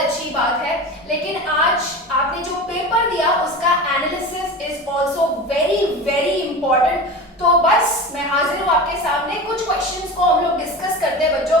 अच्छी बात है, लेकिन आज आपने जो पेपर दिया उसका analysis is also very very important. तो बस मैं हाजिर हूँ आपके सामने, कुछ क्वेश्चंस को हम लोग डिस्कस करते हैं। बच्चों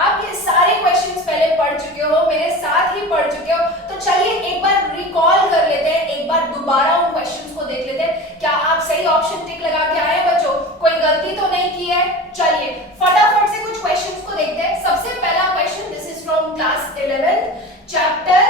आप ये सारे क्वेश्चंस पहले पढ़ चुके हो, मेरे साथ ही पढ़ चुके हो, तो चलिए एक बार रिकॉल कर लेते हैं, एक बार दोबारा उन क्वेश्चंस को देख लेते हैं। क्या आप सही ऑप्शन टिक लगा के आए बच्चों? कोई गलती तो नहीं की है? चलिए फटाफट से कुछ क्वेश्चंस को देखते हैं। सबसे पहला question, this is from class 11 chapter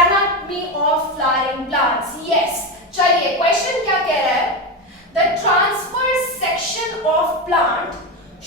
anatomy of flowering plants. Yes, चलिए क्वेश्चन क्या कह रहा है? The transverse section of plant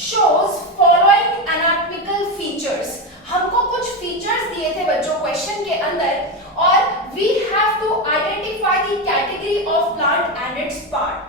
shows following anatomical features। हमको कुछ फीचर्स दिए थे बच्चों क्वेश्चन के अंदर, और we have to identify the category of plant and its part।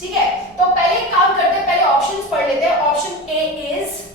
ठीक है, तो पहले काम करते हैं, पहले ऑप्शंस पढ़ लेते हैं। Option A is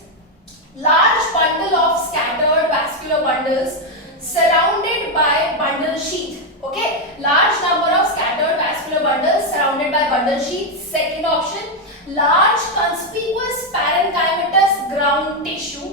large bundle of scattered vascular bundles surrounded by bundle sheath। Okay, large number of scattered vascular bundles surrounded by bundle sheath। Second option, large conspicuous parenchymatous ground tissue।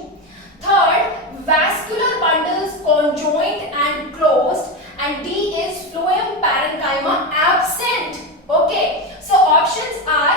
Third, vascular bundles conjoined and closed, and D is phloem parenchyma absent। Okay, so options are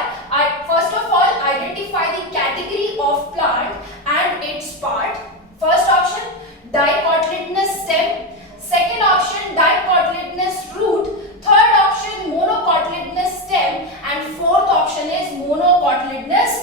first of all identify the category of plant and its part। First option, dicotyledonous stem। Second option, dicotyledonous root। Third option, monocotyledonous stem, and fourth option is monocotyledonous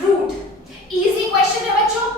root। Easy question है बच्चों,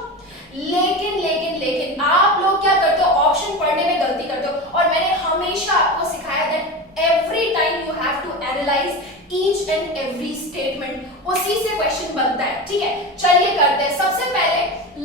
लेकिन आप लोग क्या करते हो? Option पढ़ने में गलती करते हो। और मैंने हमेशा आपको सिखाया that every time you have to analyse each and every statement, उसी से क्वेश्चन बनता है। ठीक है, चलिए करते हैं। सबसे पहले,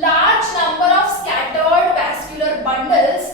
large number of scattered vascular bundles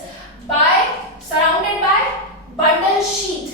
surrounded by bundle sheath।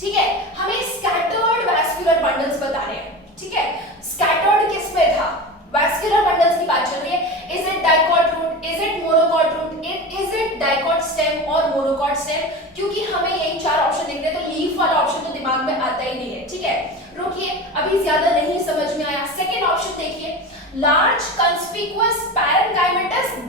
ठीक है, हमें scattered vascular bundles बता रहे हैं। ठीक है, scattered किस में था? vascular bundles की बात चल रही है। Is it dicot root? Is it monocot root? Is it dicot stem और monocot stem? क्योंकि हमें यही चार ऑप्शन दिख रहे हैं, तो लीफ वाला ऑप्शन तो दिमाग में आता ही नहीं है। ठीक है, रुकिए, अभी ज्यादा नहीं समझ में आया। सेकेंड ऑप्शन देखिए, large conspicuous parenchymatous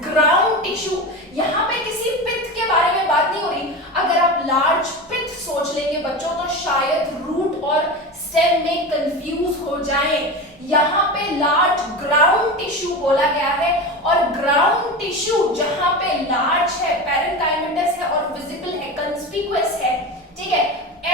ground tissue. यहाँ पे किसी पित्त के बारे में बात नहीं हो रही। अगर आप लार्ज पित्त सोच लेंगे बच्चों तो शायद रूट और स्टेम में कंफ्यूज हो जाएं। यहाँ पे लार्ज ग्राउंड टिश्यू बोला गया है, और ग्राउंड टिश्यू जहाँ पे लार्ज है, पैरेन्काइमेटस है और विजिबल है, कंस्पिकुअस है। ठीक है,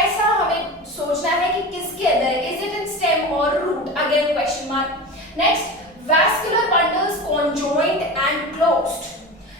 ऐसा हमें सोचना है कि किसके अंदर है। इज इट इन स्टेम और root? Again question mark. Next, vascular bundles conjoined and closed।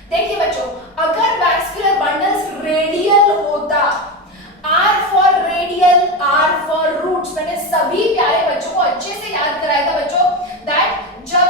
देखिए बच्चों, अगर vascular bundles रेडियल होता, R for radial, R for roots, मैंने सभी प्यारे बच्चों को अच्छे से याद कराया था बच्चों that जब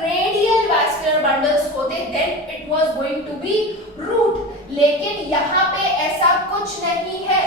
रेडियल vascular bundles होते then it was going to be root। लेकिन यहाँ पे ऐसा कुछ नहीं है।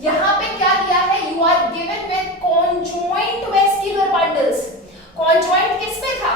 यहाँ पे क्या दिया है? You are given with conjoint vascular bundles। conjoint किस में था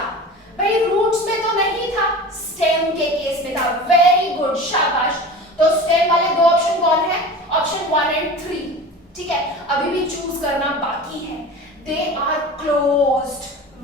भाई? roots में तो नहीं था, stem के केस में था। वेरी गुड, शाबाश। तो stem वाले दो ऑप्शन कौन है? Option 1 and 3। ठीक है, अभी भी चूज करना बाकी है। They are closed,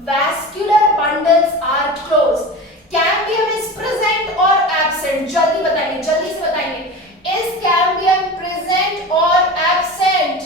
vascular bundles are closed। Cambium is present or absent? जल्दी बताइए, जल्दी से बताइए। Is cambium present or absent?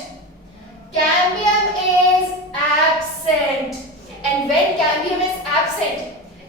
Cambium is absent। And when cambium is absent,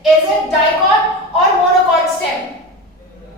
is it dicot or monocot stem?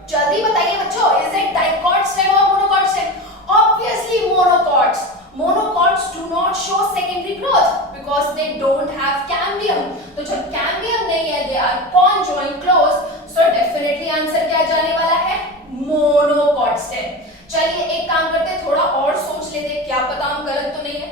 जल्दी बताइए बच्चों, is it dicot stem or monocot stem? Obviously monocots। Monocots do not show secondary growth because they don't have cambium। तो जब cambium नहीं है, they are conjoined closed, so definitely answer क्या जाने वाला है? Monocot stem. चलिए एक काम करते हैं, थोड़ा और सोच लेते हैं, क्या पता हम गलत तो नहीं है।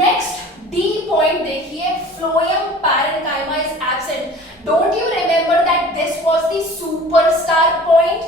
नेक्स्ट, डी पॉइंट देखिए, phloem parenchyma is absent. Don't you remember that this was the superstar point?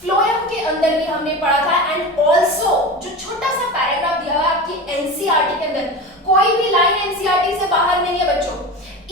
Phloem के अंदर भी हमने पढ़ा था, एंड ऑल्सो जो छोटा सा पैराग्राफ दिया हुआ है आपकी एनसीईआरटी के अंदर, कोई भी लाइन एनसीईआरटी से बाहर नहीं है बच्चों।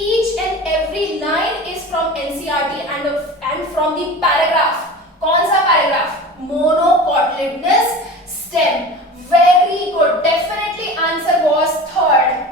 Each and every line is from NCERT and from the paragraph। कौन सा paragraph? Monocotyledonous stem. Very good, definitely answer was third.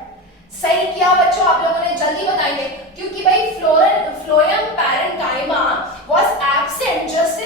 सही किया बच्चों, आप लोगों ने जल्दी बताएंगे, क्योंकि भाई phloem parenchyma was absent just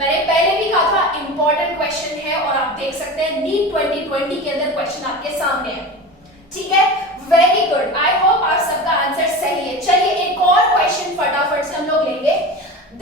मैंने पहले भी कहा था इंपॉर्टेंट क्वेश्चन है और आप देख सकते हैं नीट 2020 के अंदर क्वेश्चन आपके सामने है, ठीक है। वेरी गुड, आई होप आप सबका आंसर सही है। चलिए एक और क्वेश्चन फटाफट से हम लोग लेंगे।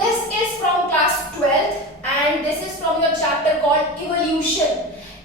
This is from class 12th and this is from your chapter called evolution.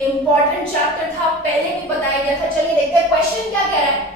Important chapter था, पहले भी बताया गया था। चलिए देखते हैं क्वेश्चन क्या कह रहा है।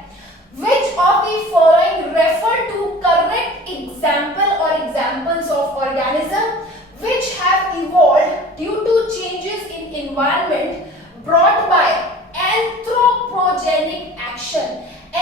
Which of the following refer to correct example or examples of organism which have evolved due to changes in environment brought by anthropogenic action?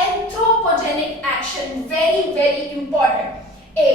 Anthropogenic action, very important. A.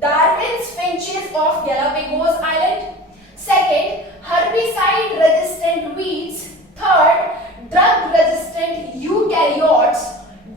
Darwin's finches of Galapagos Island. Second, herbicide resistant weeds. Third, drug resistant eukaryotes.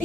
D.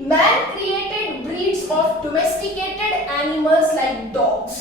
Man created breeds of domesticated animals like dogs.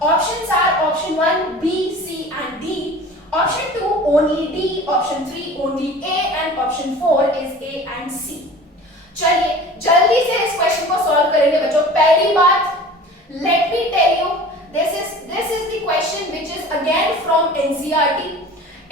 Options are option 1, B, C and D. Option 2 only D, option 3 only A and option 4 is A and C. चलिए जल्दी से इस question को solve करेंगे बच्चों। पहली बात, let me tell you, this is the question which is again from NCERT.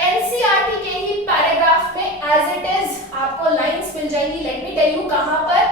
NCERT के ही पैराग्राफ में as it is आपको लाइंस मिल जाएंगी। लेट मी टेल यू कहां पर,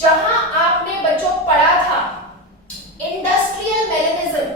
जहां आपने बच्चों पढ़ा था इंडस्ट्रियल मेलेनिज्म,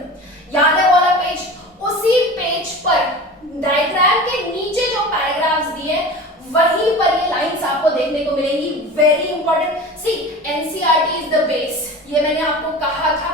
याद है वाला पेज, उसी पेज पर डायग्राम के नीचे जो पैराग्राफ्स दिए वहीं पर ये लाइंस आपको देखने को मिलेंगी। Very important. See NCERT is the base, ये मैंने आपको कहा था,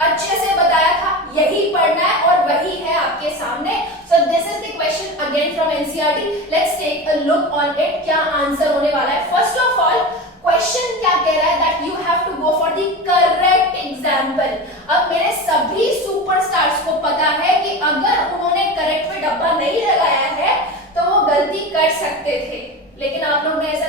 अच्छे से बताया था, यही पढ़ना है और वही है आपके सामने। So this is the question again from NCERT. Let's take a look on it, क्या आंसर होने वाला है। फर्स्ट ऑफ ऑल क्वेश्चन क्या कह रहा है that you have to go for the correct example. अब मेरे सभी सुपरस्टार्स को पता है कि अगर उन्होंने करेक्ट में डब्बा नहीं लगाया है तो वो गलती कर सकते थे, लेकिन आप लोगों ने ऐसा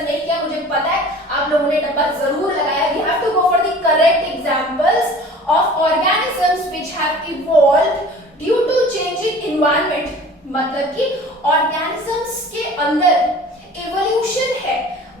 नहीं किया, मुझे पता है आप लोगों ने डब्बा जरूर लगाया। We have to go for the correct examples of organisms which have evolved due to changing environment। मतलब कि organisms के अंदर evolution है,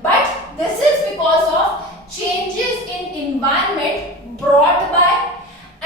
but this is because of changes in environment brought by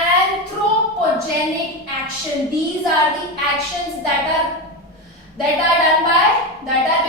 anthropogenic action। These are the actions that are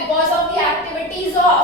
because of the activities of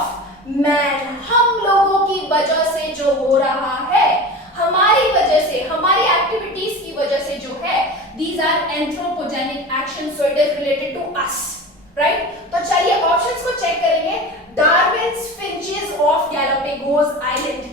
man। हम लोगों की वजह से जो हो रहा है, हमारी वजह से, हमारी एक्टिविटीज की वजह से जो है, these are anthropogenic actions, so it is related to us, right? तो चलिए ऑप्शंस को चेक करेंगे। Darwin's finches of Galapagos Island,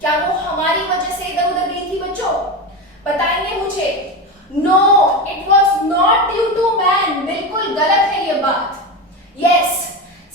क्या वो हमारी वजह से इधर उधर गई थी बच्चों? बताएंगे मुझे। No, it was not due to man, बिल्कुल गलत है ये बात। Yes,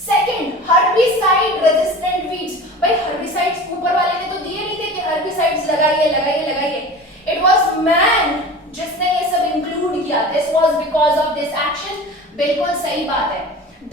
second, herbicide resistant weeds। भाई herbicides ऊपर वाले ने तो दिए नहीं थे कि herbicides लगाइए। It was man जिसने ये सब इंक्लूड किया। This was because of this action। बिल्कुल सही बात है।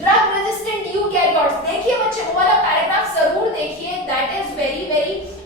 Drug resistant eukaryotes, देखिए बच्चे वो वाला पैराग्राफ जरूर देखिए, that is very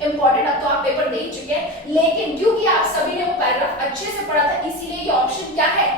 important। अब तो आप पेपर दे चुके हैं, लेकिन क्योंकि आप सभी ने वो पैराग्राफ अच्छे से पढ़ा था, इसीलिए ये ऑप्शन क्या है,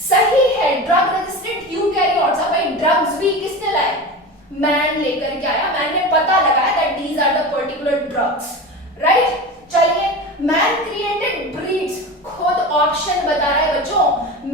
सही है। Drug resistant eukaryotes. अब भाई ड्रग्स भी किसने लाए? मैन लेकर के आया। मैन ने पता लगाया that these are the particular drugs, right. चलिए मैन क्रिएटेड ब्रीड्स, खुद ऑप्शन बता रहा है बच्चों,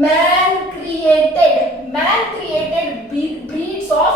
man created breeds of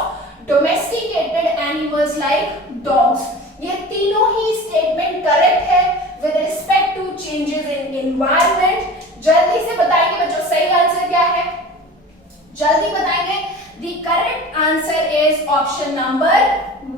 domesticated animals like dogs. ये तीनों ही स्टेटमेंट करेक्ट है with respect to changes in environment. जल्दी से बताएंगे बच्चों सही आंसर क्या है, जल्दी बताएंगे। The correct answer is option number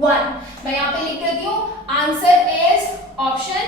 1। मैं यहाँ पे लिख देती हूँ, answer is option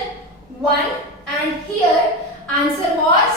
1 and here answer was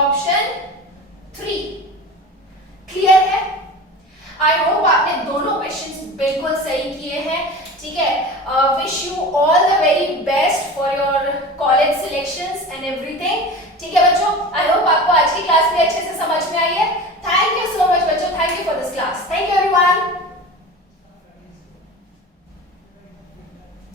option 3। Clear है? आई होप आपने दोनों क्वेश्चंस बिल्कुल सही किए हैं, ठीक है। Wish you all the very best for your college selections and every